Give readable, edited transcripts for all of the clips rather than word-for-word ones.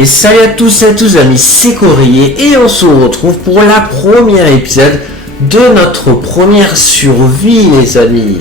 Et salut à tous amis, c'est Courrier et on se retrouve pour la première épisode de notre première survie les amis.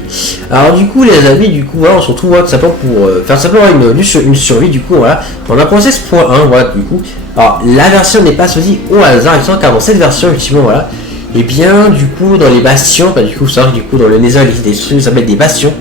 Alors du coup les amis, voilà, on se retrouve tout simplement pour faire simplement une survie du coup voilà. On a commencé ce point 1 voilà du coup. Alors la version n'est pas choisie au hasard, il semble qu'avant cette version effectivement voilà. Et bien du coup dans les bastions, du coup ça du coup dans le Nether il existe des trucs qui s'appellent des bastions.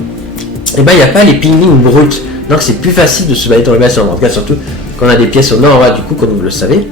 Et ben il n'y a pas les pingwins bruts. Donc c'est plus facile de se balader dans les bastions, en tout cas surtout quand on a des pièces au nord, du coup comme vous le savez.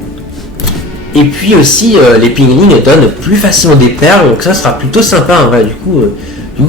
Et puis aussi les pingwins donnent plus facilement des perles, donc ça sera plutôt sympa hein, voilà, du coup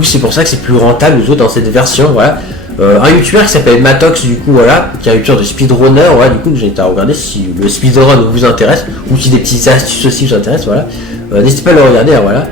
c'est pour ça que c'est plus rentable dans cette version, voilà. Un youtubeur qui s'appelle Matox du coup voilà, qui est un youtubeur de speedrunner, voilà, du coup j'ai été à regarder si le speedrun vous intéresse, ou si des petites astuces aussi vous intéressent, voilà. N'hésitez pas à le regarder, hein, voilà.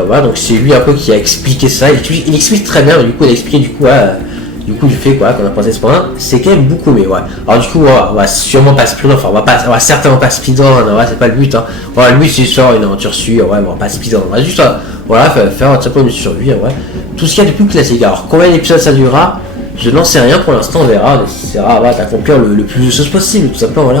Voilà, donc c'est lui un peu qui a expliqué ça, il explique très bien, du coup il a expliqué du coup du fait quoi qu'on a pensé ce point, c'est quand même beaucoup mieux, ouais. Alors du coup on va sûrement pas speedrun, enfin on va certainement pas speedrun, ouais, c'est pas le but hein. Voilà, le but c'est genre une aventure sûre, ouais, on va pas speedrun, on va juste voilà faire un peu de survie, ouais. Tout ce qu'il y a de plus classique. Alors combien d'épisodes ça durera, je n'en sais rien pour l'instant, on verra, on essaiera voilà, d'accomplir le plus de choses possible, tout simplement, voilà,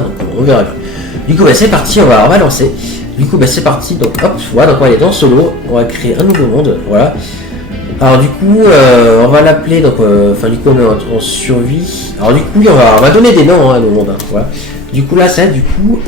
donc on verra bien. Du coup c'est parti, on va lancer. Du coup c'est parti, donc hop, voilà, donc on va aller dans solo, on va créer un nouveau monde, voilà. Alors du coup, on va l'appeler, donc, enfin du coup on est en survie. Alors du coup, on va donner des noms hein, à nos mondes, hein, voilà. Du coup là, ça du coup,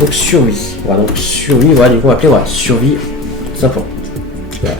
donc survie. Voilà, donc survie, voilà, du coup on va appeler, voilà, survie, simplement. Voilà.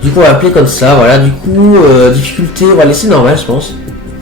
Du coup on va appeler comme ça, voilà, du coup, difficulté, on va laisser normal, je pense.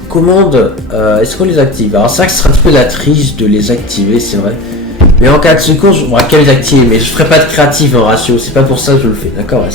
Commande, est-ce qu'on les active? Alors c'est vrai que ce sera un petit peu la triche de les activer, c'est vrai. Mais en cas de secours, on va les activer, mais je ferai pas de créative en ratio, c'est pas pour ça que je le fais, d'accord?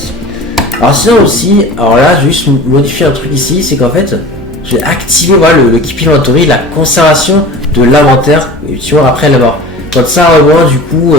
Alors sinon aussi, alors là je vais juste modifier un truc ici, c'est qu'en fait je vais activer voilà, le keep inventory, la conservation de l'inventaire, tu vois après la mort. Quand ça revoit du coup,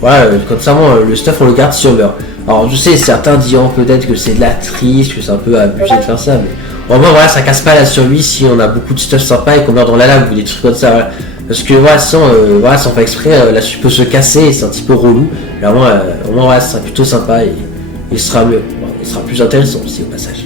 voilà, quand ça le stuff on le garde si on meurt. Alors je sais certains diront peut-être que c'est de la triche, que c'est un peu abusé de faire ça, mais au moins voilà ça casse pas la survie si on a beaucoup de stuff sympa et qu'on meurt dans la lave ou des trucs comme ça. Voilà. Parce que voilà, sans faire exprès, la suite peut se casser et c'est un petit peu relou. Mais au moins voilà, ça sera plutôt sympa et il sera mieux. Il sera plus intéressant aussi au passage.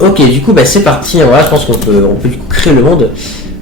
Ok, du coup c'est parti, voilà, je pense qu'on peut du coup créer le monde.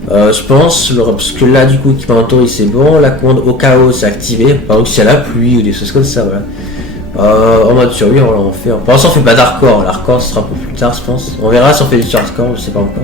Je pense, parce que là du coup qui inventory c'est bon, la commande au chaos c'est activé, par exemple s'il y a la pluie ou des choses comme ça, voilà. En mode survie, on fait. Pour l'instant on fait pas d'hardcore, l'hardcore ce sera pour plus tard je pense. On verra si on fait du hardcore, je sais pas encore.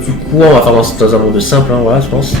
Du coup on va faire dans un monde simple, hein, voilà je pense.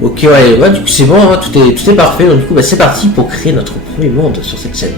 Ok ouais, du coup c'est bon, hein, tout est parfait, donc du coup c'est parti pour créer notre premier monde sur cette chaîne.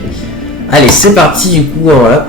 Allez, c'est parti du coup, voilà,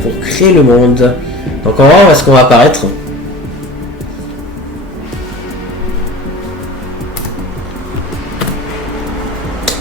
pour créer le monde. Donc on va voir ce qu'on va apparaître.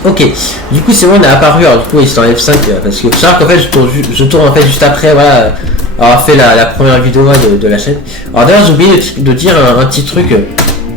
Ok, du coup c'est bon, on est apparu, alors du coup il est en F5, parce que je sais qu'en fait je tourne en fait juste après, voilà, avoir fait la première vidéo de la chaîne. Alors d'ailleurs j'ai oublié de dire un petit truc,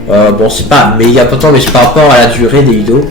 bon c'est pas méga important, mais c'est par rapport à la durée des vidéos.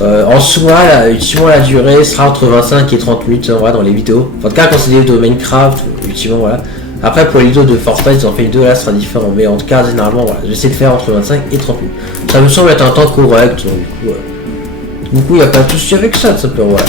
En soi, ultimement la durée sera entre 25 et 30 minutes voilà, dans les vidéos. En tout cas, quand c'est des vidéos de Minecraft, ultimement voilà. Après, pour les vidéos de Fortnite, ils ont fait une vidéo là, sera différent. Mais en tout cas, généralement, voilà, j'essaie de faire entre 25 et 30 minutes. Ça me semble être un temps correct. Donc, du coup, il n'y a pas de souci avec ça, ça peut, voilà.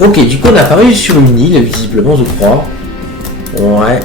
Ok, du coup, on a apparu sur une île, visiblement, je crois. Ouais,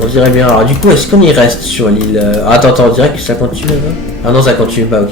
on dirait bien. Alors, du coup, est-ce qu'on y reste sur l'île attends, on dirait que ça continue là-bas. Ah non, ça continue pas, ok.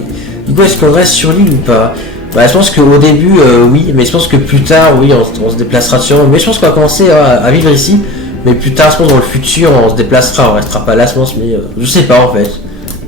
Du coup, est-ce qu'on reste sur l'île ou pas? Bah, je pense qu'au début, oui, mais je pense que plus tard, oui, on se déplacera sûrement. Mais je pense qu'on va commencer à vivre ici. Mais plus tard, je pense dans le futur, on se déplacera, on restera pas là, je pense, mais je sais pas en fait.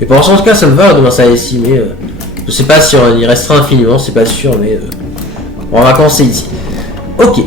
Mais pour l'instant, en tout cas, ça me va de m'installer ici, mais je sais pas si on y restera infiniment, c'est pas sûr, mais on va commencer ici. Ok,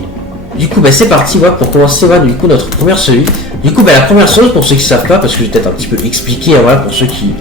du coup, c'est parti, voilà, pour commencer, voilà, du coup, notre première survie. Du coup, la première chose, pour ceux qui savent pas, parce que je vais peut-être un petit peu expliquer, voilà, pour ceux qui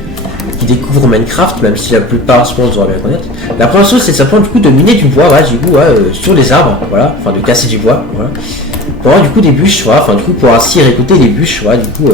découvrent Minecraft, même si la plupart je pense devraient bien connaître. La première chose c'est simplement du coup de miner du bois, voilà, du coup sur les arbres, voilà, enfin de casser du bois, voilà. Pour avoir du coup des bûches, voilà, enfin du coup pour ainsi récolter des bûches, voilà, du coup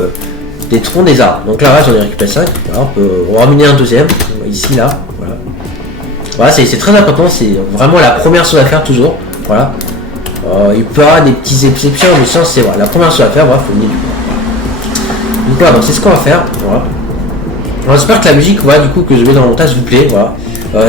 des troncs des arbres. Donc là j'en ai récupéré 5, voilà, on va miner un deuxième, ici là, voilà. Voilà, c'est très important, c'est vraiment la première chose à faire toujours, voilà. Il peut y avoir des petites exceptions, mais ça c'est voilà, la première chose à faire, voilà, faut miner du bois. Donc là, donc c'est ce qu'on va faire, voilà. J'espère que la musique voilà, du coup, que je mets dans le montage vous plaît. Voilà.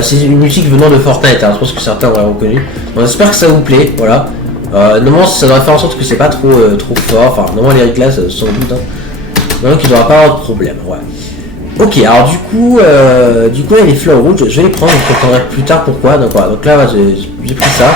C'est une musique venant de Fortnite, hein, je pense que certains auraient reconnu. Donc j'espère que ça vous plaît. Voilà. Normalement ça devrait faire en sorte que c'est pas trop fort. Enfin normalement les réglages sans doute. Hein. Donc il ne devra pas avoir de problème. Ouais. Ok, alors du coup là, les fleurs rouges, je vais les prendre, je comprendrai plus tard pourquoi. Donc voilà, donc là j'ai pris ça.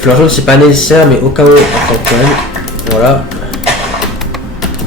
Fleurs jaunes c'est pas nécessaire, mais au cas où, quand même. Voilà.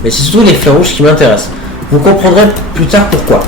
Mais c'est surtout les fleurs rouges qui m'intéressent. Vous comprendrez plus tard pourquoi.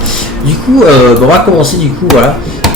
Du coup, bon, on va commencer du coup, voilà.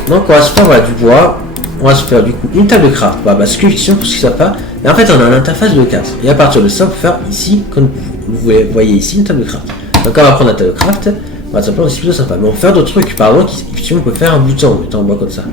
Donc on va se faire voilà, du bois. On va se faire du coup une table de craft. Bah, sculption pour ce qui ne savent pas. Et en fait on a une interface de 4. Et à partir de ça, on peut faire ici, comme vous voyez ici, une table de craft. Donc on va prendre la table de craft. On va simplement c'est plutôt sympa. Mais on peut faire d'autres trucs. Par exemple, effectivement, on peut faire un bouton en bois comme ça.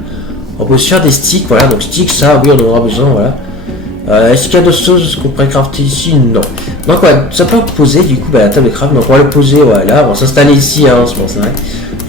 On peut se faire des sticks, voilà. Donc sticks, ça, oui, on en aura besoin, voilà. Est-ce qu'il y a d'autres choses qu'on pourrait crafter ici? Non. Donc ouais, tout simplement poser du coup la table de craft. Donc on va le poser voilà, on va s'installer ici hein, je pense. Hein.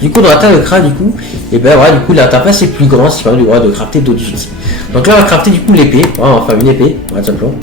Du coup dans la table de craft du coup, et ben voilà du coup l'interface est plus grande, ce qui permet de crafter d'autres outils. Donc là on va crafter du coup l'épée, voilà, on va faire une épée, voilà simplement.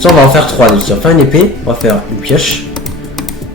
Ça on va en faire 3 outils. On va faire une épée, on va faire une pioche.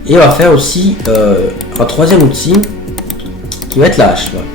Et on va faire aussi un troisième outil qui va être la hache. Voilà.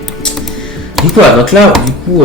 Du coup voilà, donc là du coup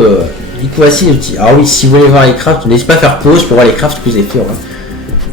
voici les outils. Alors oui, si vous voulez voir les crafts, n'hésitez pas à faire pause pour voir les crafts que vous avez fait. Voilà.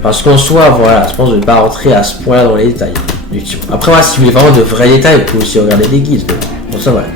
Parce qu'en soi, voilà, je pense que je ne vais pas rentrer à ce point-là dans les détails. Après, voilà, si vous voulez vraiment de vrais détails, vous pouvez aussi regarder des guides. Bon, ça, voilà.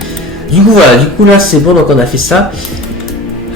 Du coup, voilà, du coup, là, c'est bon, donc on a fait ça.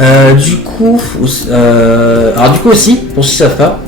Alors, du coup aussi, pour ceux qui ne savent pas,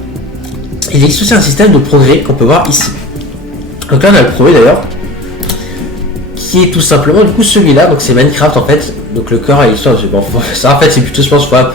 il existe aussi un système de progrès qu'on peut voir ici. Donc là, on a le progrès d'ailleurs, qui est tout simplement, du coup, celui-là. Donc, c'est Minecraft en fait. Donc, le cœur à l'histoire, bon, ça en fait, c'est plutôt, je pense, voilà,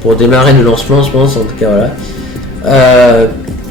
pour démarrer le lancement, je pense, en tout cas, voilà.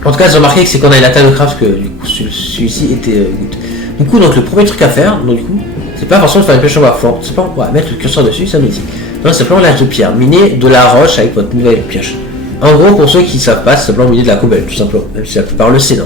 En tout cas, j'ai remarqué que c'est qu'on a la table de craft que du coup celui-ci était good. Du coup, donc le premier truc à faire, donc du coup, c'est pas forcément de faire une pioche en bois flanc, c'est pas mettre le curseur dessus, ça me dit. Non, c'est simplement l'âge de pierre, miner de la roche avec votre nouvelle pioche. En gros, pour ceux qui ne savent pas, c'est simplement miner de la cobble, tout simplement, même si la plupart le sait, non.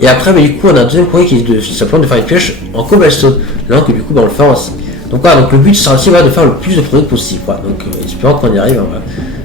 Et après, mais du coup, on a un deuxième projet qui est simplement de faire une pioche en cobblestone, là que du coup, on le fait aussi. Donc voilà, donc le but sera aussi voilà, de faire le plus de progrès possible, voilà. Donc espérons qu'on y arrive, hein, voilà.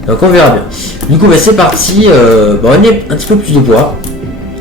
Donc on verra bien. Du coup, c'est parti. On a un petit peu plus de bois.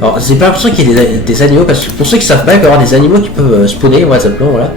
Alors, j'ai pas l'impression qu'il y ait des animaux, parce que pour ceux qui savent pas, il peut y avoir des animaux qui peuvent spawner, voilà, simplement, voilà.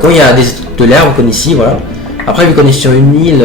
Quand il y a de l'herbe, comme ici, voilà. Après, vu qu'on est sur une île,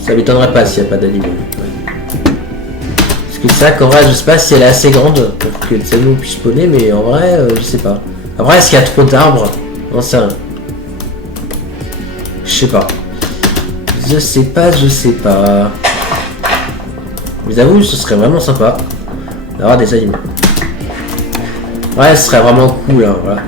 ça m'étonnerait pas s'il n'y a pas d'animaux. Ouais. Parce que ça, qu'en vrai, je sais pas si elle est assez grande pour que des animaux puissent spawner, mais en vrai, je sais pas. Après, est-ce qu'il y a trop d'arbres? Non, c'est rien. Je sais pas. Je sais pas. Mais avoue, ce serait vraiment sympa d'avoir des animaux. Ouais, ce serait vraiment cool, hein, voilà.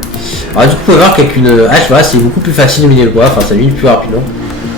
Alors du coup, vous pouvez voir qu'avec une hache, voilà, c'est beaucoup plus facile de miner le bois, enfin ça mine plus rapidement.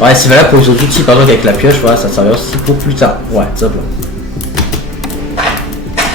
Ouais, c'est valable pour les autres outils, par exemple avec la pioche, voilà, ça servira aussi pour plus tard. Ouais, simplement.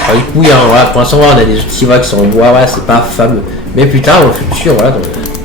Alors, du coup, voilà, pour l'instant, voilà, on a des outils voilà, qui sont en bois, voilà, c'est pas fameux. Mais plus tard, dans le futur, voilà,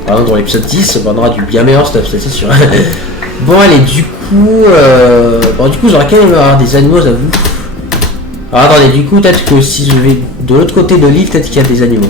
par exemple dans l'épisode 10, on aura du bien meilleur stuff, c'est sûr. Bon, allez, du coup, j'aurais quand même avoir des animaux, à vous. Alors attendez, du coup, peut-être que si je vais de l'autre côté de l'île, peut-être qu'il y a des animaux.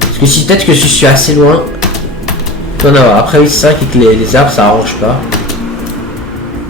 Parce que si peut-être que si je suis assez loin, on en avoir. Après oui, c'est vrai que les arbres ça arrange pas.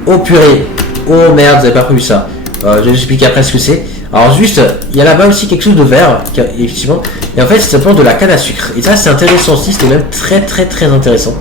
Oh purée. Oh merde, vous avez pas prévu ça. Je vais vous expliquer après ce que c'est. Alors juste, il y a là-bas aussi quelque chose de vert, effectivement. Et en fait, c'est simplement de la canne à sucre. Et ça, c'est intéressant aussi, c'était même très intéressant.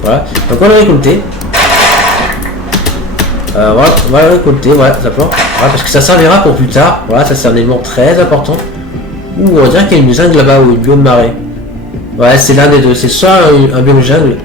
Voilà. Donc on l'a récolté. Voilà, on va le récolter, voilà, simplement. Voilà, parce que ça servira pour plus tard. Voilà, ça c'est un élément très important. Ouh, on dirait qu'il y a une jungle là-bas ou une biome marée. Ouais, c'est l'un des deux. C'est soit un biome jungle,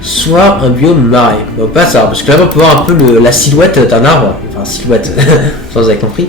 soit un biome marée. On va pas ça, parce que là on peut voir un peu la silhouette d'un arbre. Enfin, silhouette, sans vous avez compris.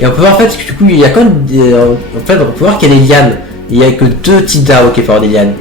Et on peut voir en fait que du coup, il y a quand même des... En fait, on peut voir qu'il y a des lianes. Il n'y a que deux types d'arbres qui peuvent avoir des lianes.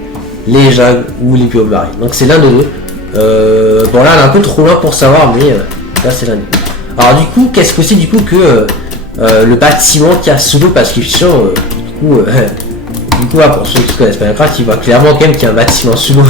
Les jungles ou les biomes marées. Donc c'est l'un des deux. Bon là, elle est un peu trop loin pour savoir, mais... là c'est l'année. Alors du coup, qu'est-ce que c'est du coup que le bâtiment qui a sous l'eau, parce que du coup, pour ceux qui connaissent pas Minecraft, ils voient clairement quand même qu'il y a un bâtiment sous l'eau.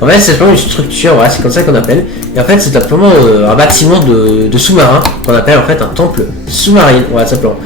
En fait, c'est simplement une structure, voilà, c'est comme ça qu'on appelle. Et en fait, c'est simplement un bâtiment de sous-marin qu'on appelle en fait un temple sous-marin, voilà, simplement.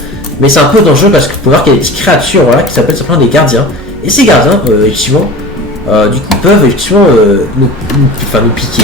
Mais c'est un peu dangereux parce que vous pouvez voir qu'il y a des petites créatures, voilà, qui s'appellent simplement des gardiens. Et ces gardiens, effectivement, du coup, peuvent effectivement nous piquer.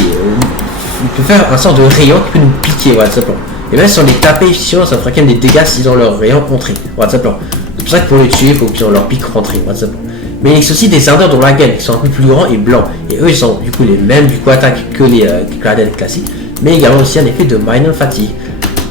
Il peut faire un sort de rayon qui peut nous piquer, voilà, simplement. Et même si on les tapait, effectivement, ça ferait quand même des dégâts s'ils ont leur rayon entré, voilà, simplement. C'est pour ça que pour les tuer, il faut qu'ils ont leur pic rentré, voilà, simplement. Mais il existe aussi des ardeurs dans la gamme qui sont un peu plus grands et blancs. Et eux, ils sont du coup les mêmes du coup attaques que les gardiens classiques, mais également aussi un effet de minor fatigue.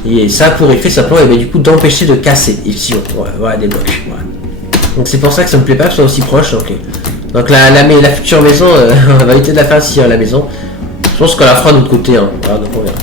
Et ça a pour effet simplement, et bien, du coup, d'empêcher de casser, effectivement. Voilà, des blocs. Voilà. Donc c'est pour ça que ça me plaît pas que ce soit aussi proche. Donc la future maison, on va éviter de la faire ici, la maison. Je pense qu'on la fera de l'autre côté. Voilà, donc on verra.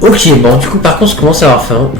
Ok, bon, du coup, par contre, je commence à avoir faim.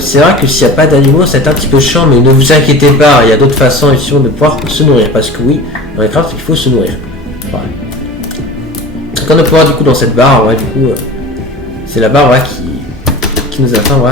C'est vrai que s'il n'y a pas d'animaux, c'est un petit peu chiant, mais ne vous inquiétez pas, il y a d'autres façons de pouvoir se nourrir. Parce que oui, dans Minecraft, il faut se nourrir. Voilà. Donc on va pouvoir, du coup, dans cette barre, du coup, c'est la barre qui nous a faim,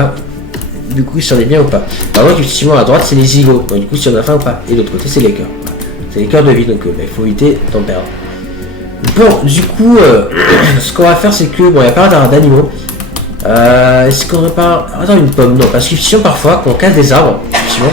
Du coup, si on est bien ou pas. Alors, donc, effectivement, à droite, c'est les îlots. Donc, du coup, si on a faim ou pas. Et de l'autre côté, c'est les cœurs. C'est les cœurs de vie, donc il faut éviter d'en perdre. Bon, du coup, ce qu'on va faire, c'est que, bon, il n'y a pas d'animaux. Est-ce qu'on répare... Attends, une pomme, non, parce qu'effectivement, parfois, quand on casse des arbres, effectivement,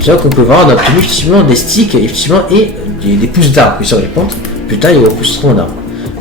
c'est là qu'on peut voir, on a obtenu, effectivement, des sticks, effectivement, et des pousses d'arbres, puis sur les plantes, putain, ils repousseront en arbre.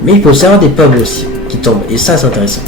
Mais il peut aussi avoir des pommes aussi, qui tombent, et ça, c'est intéressant.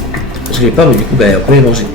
Parce que les pommes, du coup, on peut les manger.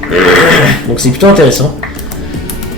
Donc, c'est plutôt intéressant.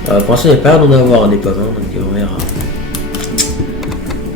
Pour l'instant, il n'y a pas l'air d'en avoir des pommes, donc on verra.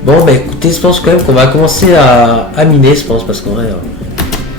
Bon, écoutez, je pense quand même qu'on va commencer à miner, je pense, parce qu'en vrai,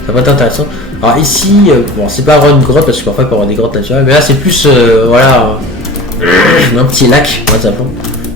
ça va être intéressant. Alors ici, bon, c'est pas vraiment une grotte, parce que parfois il peut y avoir des grottes naturelles, mais là c'est plus, voilà, un petit lac,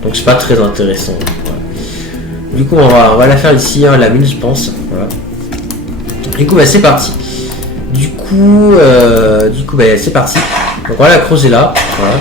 donc c'est pas très intéressant. Voilà. Du coup, on va la faire ici, la mine, je pense. Voilà. Du coup, c'est parti. Du coup, c'est parti. Donc on va la creuser là, voilà.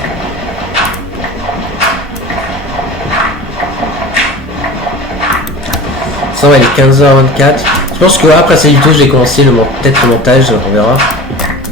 Ça va, il est 15h24. Je pense que après cette vidéo, je vais commencer peut-être le montage, on verra.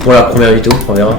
Pour la première vidéo, on verra.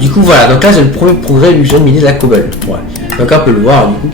Du coup, voilà. Donc là, j'ai le premier progrès vu que je viens de miner de la cobble. Ouais. Donc on peut le voir, du coup.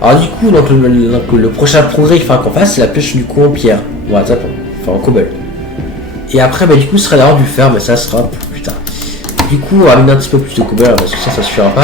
Alors du coup, le prochain progrès qu'il faudra qu'on fasse, c'est la pêche du coup en pierre. Voilà, ça, enfin en cobble. Et après, du coup, ce sera l'heure du fer, mais ça sera plus tard. Du coup, on va miner un petit peu plus de cobble, parce que ça suffira pas.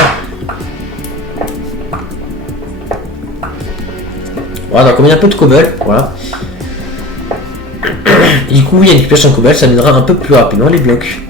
Voilà, donc on met un peu de cobble, voilà. Et du coup, il y a une pioche en cobble, ça mènera un peu plus rapidement les blocs.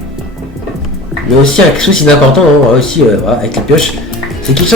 Mais aussi, quelque chose d'important, aussi, voilà, avec les pioches, c'est qu'il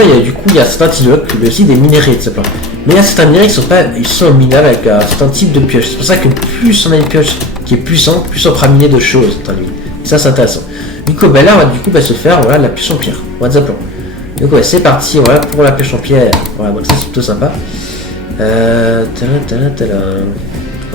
y a certains types de blocs, mais aussi des minéraux, tout simplement. Mais il y a certains minéraux qui sont minables avec certains types de pioches. C'est pour ça que plus on a une pioche qui est puissante, plus on pourra miner de choses. Ça, c'est intéressant. Du coup, là, on va se faire, voilà, la pioche en pierre. Voilà, du coup, c'est parti, voilà, pour la pioche en pierre. Voilà, donc ça, c'est plutôt sympa. Donc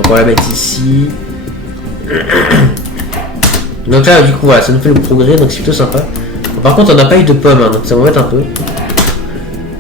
on va la mettre ici. Donc là du coup voilà, ça nous fait le progrès, donc c'est plutôt sympa. Bon, par contre on n'a pas eu de pommes, donc ça m'embête un peu.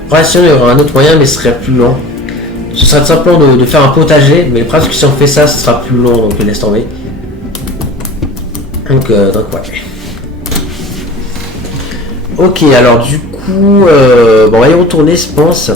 Après sinon il y aura un autre moyen, mais ce serait plus lent. Ce serait tout simplement de faire un potager, mais presque si on fait ça, ce sera plus long, donc laisse tomber. Donc ouais. Ok, alors du coup, on va y retourner, je pense.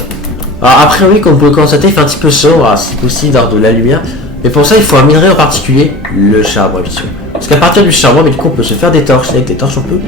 Alors après oui, comme vous pouvez le constater, il fait un petit peu sombre, c'est possible d'avoir de la lumière. Mais pour ça, il faut un minerai en particulier, le charbon, bien sûr. Parce qu'à partir du charbon, du coup, on peut se faire des torches. Avec des torches, on peut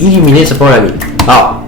illuminer simplement la mine. Alors,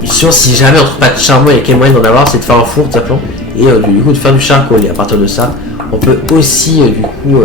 bien sûr, si jamais on trouve pas de charbon, il y a quel moyen d'en avoir, c'est de faire un four, tout simplement. Et du coup, de faire du charcoal. Et à partir de ça, on peut aussi, du coup,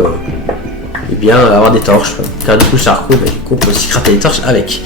avoir des torches. Car du coup, le charcoal, du coup, on peut aussi crafter des torches avec.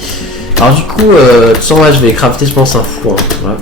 Alors du coup, de toute façon, là, je vais crafter, je pense, un four. Voilà.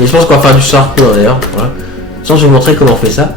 Mais je pense qu'on va faire du charcoal, d'ailleurs. Voilà. Je vais vous montrer comment on fait ça.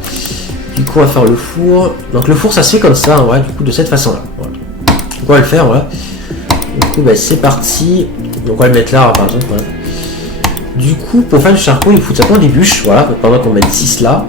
Du coup, on va faire le four. Donc le four, ça se fait comme ça, ouais, du coup, de cette façon-là. Voilà. Donc on va le faire, voilà. Du coup, c'est parti. Donc on va le mettre là, par exemple. Voilà. Du coup, pour faire du charcoal, il faut simplement des bûches. Voilà, pendant qu'on met 6 là.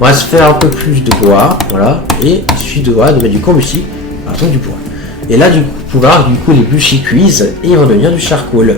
On va se faire un peu plus de bois. Voilà. Et il suffit de mettre du combustible. Par exemple, du bois. Et là, du coup, les bûches y cuisent et ils vont devenir du charcoal.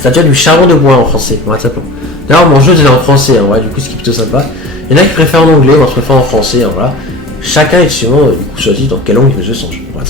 C'est-à-dire du charbon de bois en français. Voilà, simplement. Là, mon jeu est en français, ouais, du coup, ce qui est plutôt sympa. Il y en a qui préfèrent en anglais, moi je préfère en français, voilà. Chacun est souvent du coup choisi dans quelle langue il veut se changer. Voilà,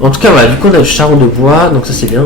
en tout cas, voilà, du coup on a du charbon de bois, donc ça c'est bien.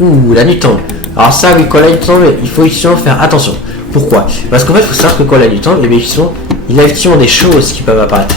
Ouh, la nuit tombe. Alors ça, oui, quand la nuit tombe, il faut effectivement faire attention. Pourquoi? Parce qu'en fait, il faut savoir que quand la nuit tombe, il y a effectivement des choses qui peuvent apparaître.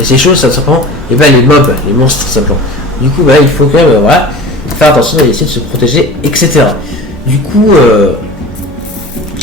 Et ces choses, ça simplement, les mobs, les monstres, simplement. Du coup, il faut quand même, voilà, faire attention et essayer de se protéger, etc. Du coup,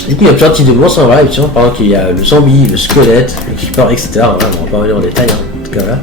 il y a plusieurs types de monstres, voilà, effectivement, par exemple, il y a le zombie, le squelette, le creeper, etc. Voilà, on va pas revenir en détail, en tout cas, voilà.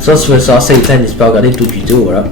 Ça, si vous voulez savoir ça, n'hésitez pas à regarder d'autres vidéos, voilà.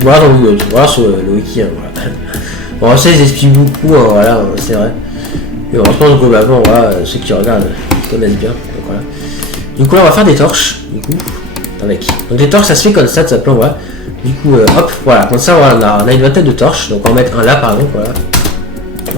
Voilà sur le wiki, voilà. Bon, ça, ils expliquent beaucoup, voilà, c'est vrai. Mais heureusement, globalement, voilà, ceux qui regardent connaissent bien, donc voilà. Du coup, là, on va faire des torches, du coup, avec. Donc, les torches, ça se fait comme ça, tout simplement, voilà. Du coup, hop, voilà, comme ça, voilà, on a une vingtaine de torches, donc on va mettre un là, par exemple, voilà.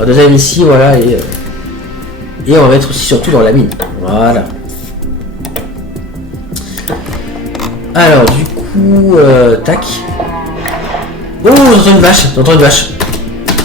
Un deuxième ici, voilà, et on va mettre aussi surtout dans la mine, voilà. Alors, du coup, tac. Oh, j'entends une vache, j'entends une vache.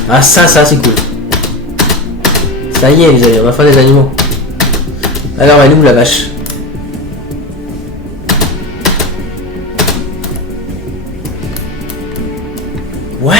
Ah, ça, c'est cool. Ça y est, les amis, on a fait des animaux. Alors, elle est où la vache? What?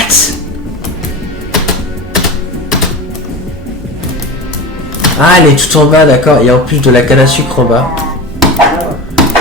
Ah, elle est tout en bas, d'accord. Et en plus de la canne à sucre en bas.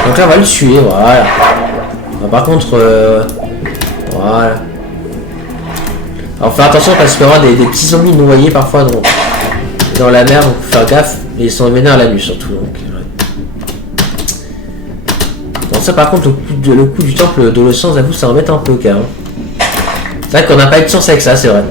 Donc là, on va le tuer, voilà. Alors, par contre, voilà. Alors, faire attention parce qu'il peut y avoir des petits zombies noyés parfois dans la mer, donc faut faire gaffe. Et ils sont vénères la nuit surtout. Donc, ouais. Bon, ça, par contre, le coup du temple de l'océan, j'avoue, ça embête un peu quand même. C'est vrai qu'on n'a pas eu de chance avec ça, c'est vrai.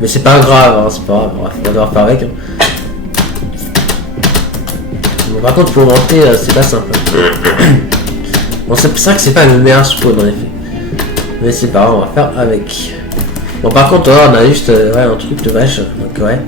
Mais c'est pas grave, hein, c'est pas grave, bref, on va devoir faire avec. Hein. Bon, par contre, pour monter, c'est pas simple. Bon, c'est vrai que c'est pas le meilleur spawn en effet. Mais c'est pas grave, on va faire avec. Bon, par contre, on a juste ouais, un truc de vache, donc ouais.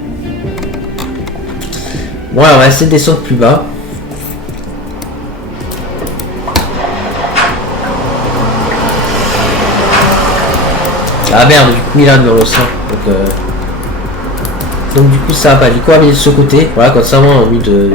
Bon, alors, on va essayer de descendre plus bas. Ah merde, du coup il a dans l'océan. Donc du coup ça va pas. Du coup on va mettre de ce côté. Voilà, comme ça on a mis de.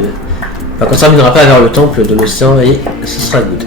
Enfin comme ça on n'ira pas vers le temple de l'océan et ce sera good.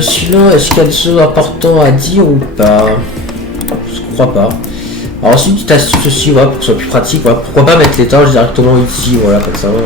Sinon, est-ce qu'il y a des choses importantes à dire ou pas? Je crois pas. Alors ensuite, petite astuce aussi, voilà, pour que ce soit plus pratique, voilà, pourquoi pas mettre les torches directement ici, voilà, comme ça. Bon,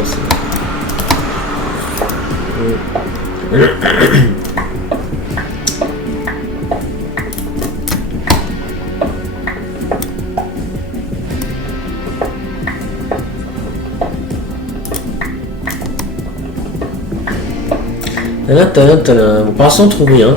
pour l'instant on trouve rien.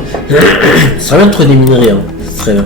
Ce serait bien de trouver des minerais, hein. C'est très bien.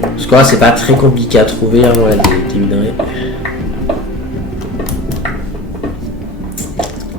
Parce que là c'est pas très compliqué à trouver, hein, voilà, des minerais.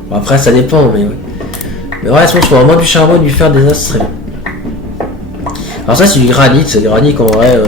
Bon, après ça dépend, mais ouais. Mais ouais, je pense qu'on va moins du charbon, du fer, des as, ce serait bien. Alors ça c'est du granit, c'est du granit qu'en vrai,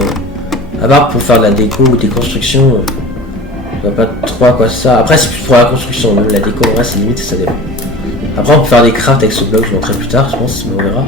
à part pour faire de la déco ou des constructions, je vois pas trop à quoi ça. Après c'est plus pour la construction, même la déco en vrai c'est limite, ça dépend. Après on peut faire des crafts avec ce bloc, je montrerai plus tard je pense, mais on verra.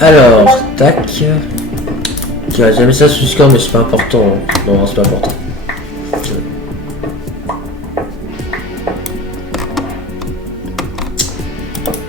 Alors, tac. Tu vas jamais ça sous score mais c'est pas important. Hein. Non, c'est pas important.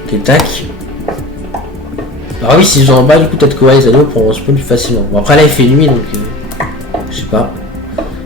Ok, tac. Alors oui, si je vais en bas, du coup peut-être que ouais, les anneaux pourront spawn plus facilement. Bon après là il fait nuit donc je sais pas.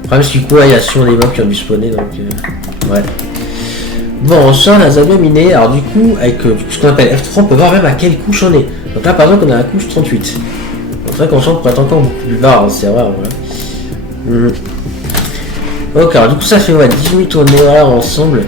Après parce que du coup ouais, il y a sûrement des mobs qui ont dû spawner donc ouais. Bon, on sort la zone minée. Alors du coup, avec ce qu'on appelle F3, on peut voir même à quelle couche on est. Donc là, par exemple, on a la couche 38. Donc c'est vrai qu'on sent pour être encore beaucoup plus bas, hein, c'est vrai, voilà. Ok, alors du coup, ça fait ouais, 10 minutes on est voilà, ensemble.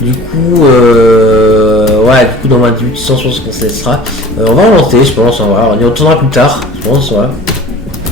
Du coup, ouais, du coup, dans ma 18 je pense qu'on se laissera. On va remonter, je pense, voilà. On y retournera plus tard, je pense, ouais.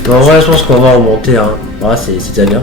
Mais en vrai, je pense qu'on va remonter, hein. Voilà, c'est déjà bien.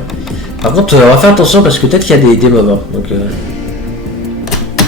Par contre, on va faire attention parce que peut-être qu'il y a des mobs, hein. Donc,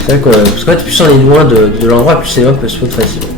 c'est vrai que, parce que plus on est loin de l'endroit, plus les mobs peuvent se foutre facilement.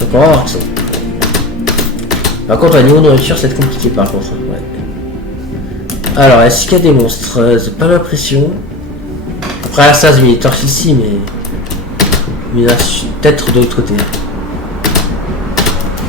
Donc on va voir ça. Par contre, au niveau nourriture, c'est compliqué par contre. Ouais. Alors, est-ce qu'il y a des monstres? C'est pas l'impression. Après, ça, j'ai mis les torches ici, mais il y en a peut-être de l'autre côté.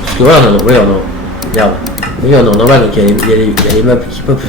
Parce que voilà, non, oui, non. Regarde. Oui, on est normal, donc il y a les mobs qui pop.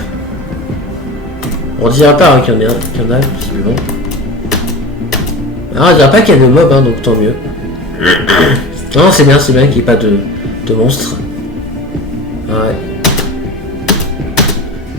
On dira pas hein, qu'il y en a, possiblement. Alors, on dirait pas qu'il y a de mobs, hein, donc tant mieux. Non, c'est bien qu'il n'y ait pas de monstres. Ouais.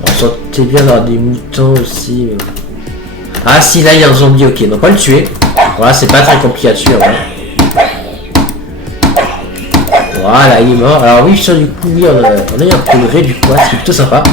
On sentait bien d'avoir des moutons aussi. Mais... Ah si, là il y a un zombie, ok, on va pas le tuer. Voilà, c'est pas très compliqué à tuer. Voilà, il est mort. Alors oui, sur du coup, oui, on a eu un progrès du coup, c'est plutôt sympa.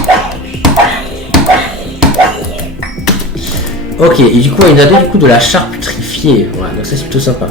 Ok, et du coup, il y a du coup de la charcuterie. Voilà, donc ça c'est plutôt sympa.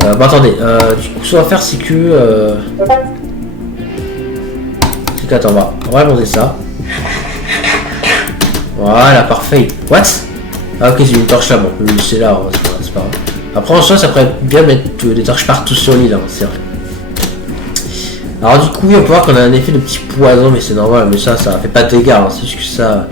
Bon attendez, du coup ce qu'on va faire c'est que... C'est qu'attends, on va monter ça. Voilà, parfait. What? Ah ok, j'ai une torche là, bon, c'est là, c'est pas grave. Après en soi ça pourrait bien mettre des torches partout sur l'île, hein, c'est vrai. Alors du coup on peut voir qu'on a un effet de petit poison, mais c'est normal, mais ça fait pas de dégâts, hein, c'est juste que ça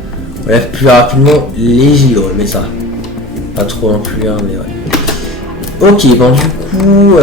relève plus rapidement les îlots, mais ça pas trop non plus, hein, mais ouais. Ok, bon du coup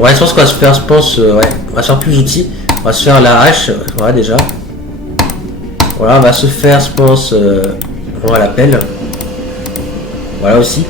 ouais, je pense qu'on va se faire, ouais, on va se faire plus d'outils, on va se faire la hache, voilà déjà. Voilà, on va se faire, je pense, on va la pelle. Voilà aussi.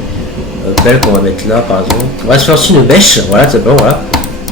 Pelle qu'on va mettre là par exemple. On va se faire aussi une bêche, voilà, c'est bon, voilà.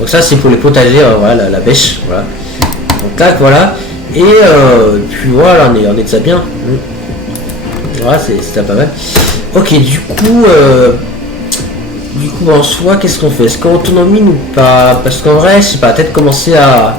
Donc ça c'est pour les potagers, voilà, la bêche, voilà. Donc tac, voilà. Et puis voilà, on est déjà bien. Voilà, c'est pas mal. Ok, du coup en soi, qu'est-ce qu'on fait? Est-ce qu'on retourne en mine ou pas? Parce qu'en vrai, je sais pas, peut-être commencer à...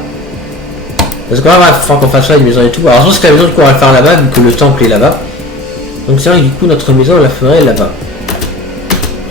Parce qu'on va falloir qu'on fasse ça, une maison et tout. Alors je pense que la maison du coup on va le faire là-bas, vu que le temple est là-bas. Donc c'est vrai que du coup notre maison on la ferait là-bas.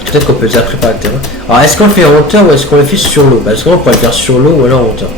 Peut-être qu'on peut déjà préparer le terrain. Alors est-ce qu'on le fait en hauteur ou est-ce qu'on le fait sur l'eau? Parce qu'on pourrait le faire sur l'eau ou alors en hauteur.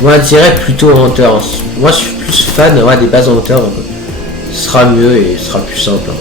Moi je dirais plutôt en hauteur. Moi je suis plus fan des bases en hauteur. Donc, ce sera mieux et ce sera plus simple. Hein.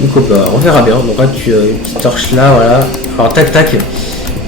Donc on verra bien. Donc là tu as une petite torche là, voilà. Alors tac tac.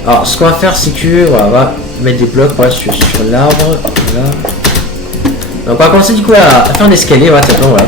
Alors ce qu'on va faire c'est que voilà, on va mettre des blocs voilà, sur l'arbre. Voilà. Donc on va commencer du coup à faire un escalier, voilà, voilà.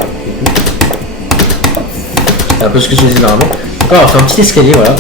C'est un peu ce que je faisais normalement. Donc on va faire un petit escalier, voilà.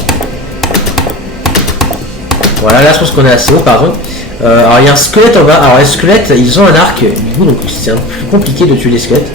Voilà, là je pense qu'on est assez haut par exemple. Alors il y a un squelette en bas. Alors les squelettes ils ont un arc, du coup donc c'est un peu plus compliqué de tuer les squelettes.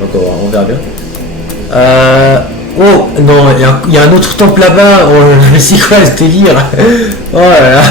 Donc on verra bien. Oh non, il y a un autre temple là-bas. Oh, c'est quoi ce délire? Oh là là.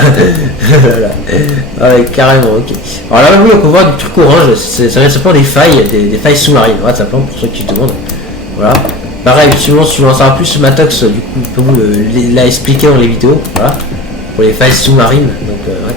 Ouais, carrément, ok. Alors là, oui, on peut voir du truc orange. Ça s'appelle des failles sous-marines. Voilà, ça s'appelle pour ceux qui se demandent. Voilà. Pareil, suivant ça va plus Matox, du coup, je peux vous l'a expliqué dans les vidéos. Voilà. Pour les failles sous-marines. Donc, ouais.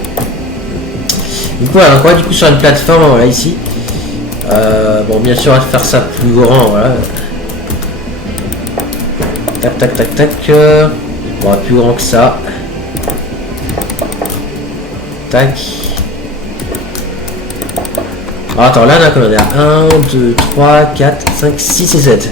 Du coup, alors, quoi, du coup, sur une plateforme, voilà, ici. Bon, bien sûr, on va faire ça plus grand, voilà. Tac tac tac tac. Bon, plus grand que ça. Tac. Alors, attends, là, on est à 1, 2, 3, 4, 5, 6 et 7.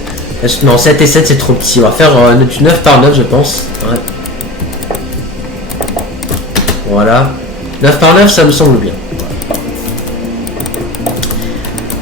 Non, 7 et 7 c'est trop petit. On va faire du 9 par 9 je pense. Ouais. Voilà. 9 par 9 ça me semble bien.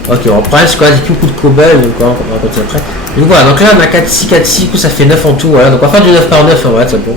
Ok, on reprend ce qu'on a dit coup de cobalt, donc on va continuer après. Donc voilà, donc là on a 4, 6, 4, 6, du coup ça fait 9 en tout, voilà. Donc on va faire du 9 par 9, ouais, c'est bon.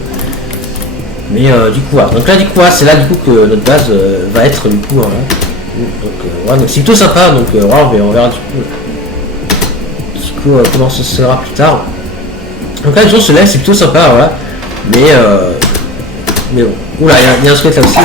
Mais du coup, voilà. Donc là, du coup, c'est là du coup que notre base va être du coup. Voilà. Donc voilà, donc c'est plutôt sympa, donc voilà, on verra du coup comment ce sera plus tard. Donc là, les gens se lèvent, c'est plutôt sympa, voilà. Mais bon. Oula, il y a un squelette là aussi.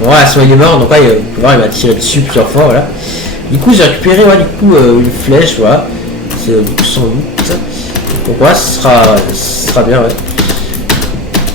Voilà, soit il est mort, donc là, il m'a tiré dessus plusieurs fois, voilà. Du coup, j'ai récupéré, ouais, du coup, une flèche, voilà. C'est du coup 108. Donc voilà, ce sera bien, ouais.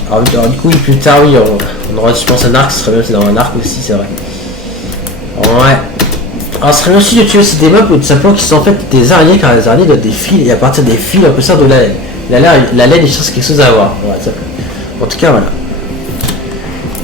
Alors du coup, plus tard, oui, on aura, je pense, un arc, ce serait bien, c'est dans un arc aussi, c'est vrai. Ouais. Alors, ce serait bien aussi de tuer aussi des mobs ou tout simplement qui sont en fait des araignées, car les araignées donnent des fils, et à partir des fils, on peut sortir de la laine. La laine, il cherche quelque chose à voir. Voilà, ça peut. En tout cas, voilà.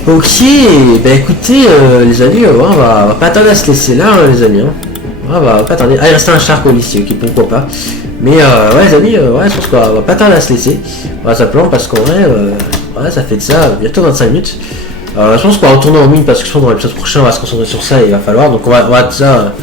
Ok, bah écoutez, les amis, on va pas tarder à se laisser là, hein, les amis. Hein. On va pas tarder. Ah, il reste un charc au lycée, ok, pourquoi pas. Mais ouais, les amis, ouais, je pense qu'on va pas tarder à se laisser. Voilà, simplement parce qu'en vrai, ouais, ça fait de ça bientôt 25 minutes. Je pense qu'on va retourner en mine parce que je pense que dans l'épisode prochain, on va se concentrer sur ça et il va falloir. Donc on va déjà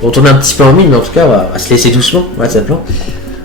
retourner un petit peu en mine, mais en tout cas, on va se laisser doucement. Ouais, c'est le plan.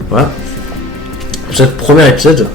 Voilà. Pour ce premier épisode.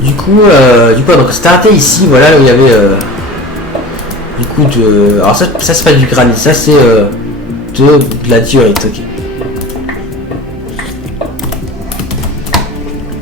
Du coup, donc c'était arrêté ici, voilà, là où il y avait du coup de. Alors ça c'est pas du granit, ça c'est de la diorite, ok.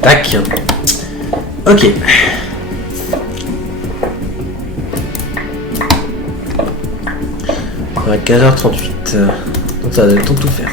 Tac. Ok. On a 15h38. Donc ça va le temps de tout faire.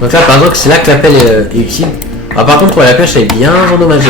Donc là par exemple c'est là que la pelle est utile. Alors par contre pour la pêche elle est bien endommagée.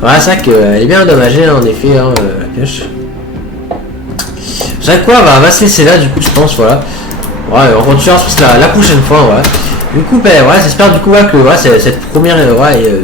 Voilà, c'est vrai qu'elle est bien endommagée hein, en effet hein, la pêche. C'est quoi, on va se laisser là du coup je pense, voilà. Ouais, on continue la prochaine fois, voilà. Du coup, ben voilà, j'espère du coup que voilà, cette première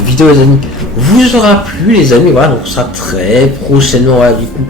vidéo les amis vous aura plu les amis. Voilà, donc on sera très prochainement voilà, du coup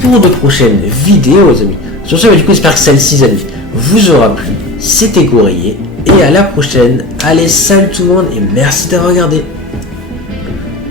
pour de prochaines vidéos les amis. Sur ce, du coup j'espère que celle-ci les amis vous aura plu. C'était Gourrier et à la prochaine. Allez, salut tout le monde et merci d'avoir regardé.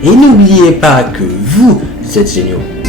Et n'oubliez pas que vous êtes géniaux.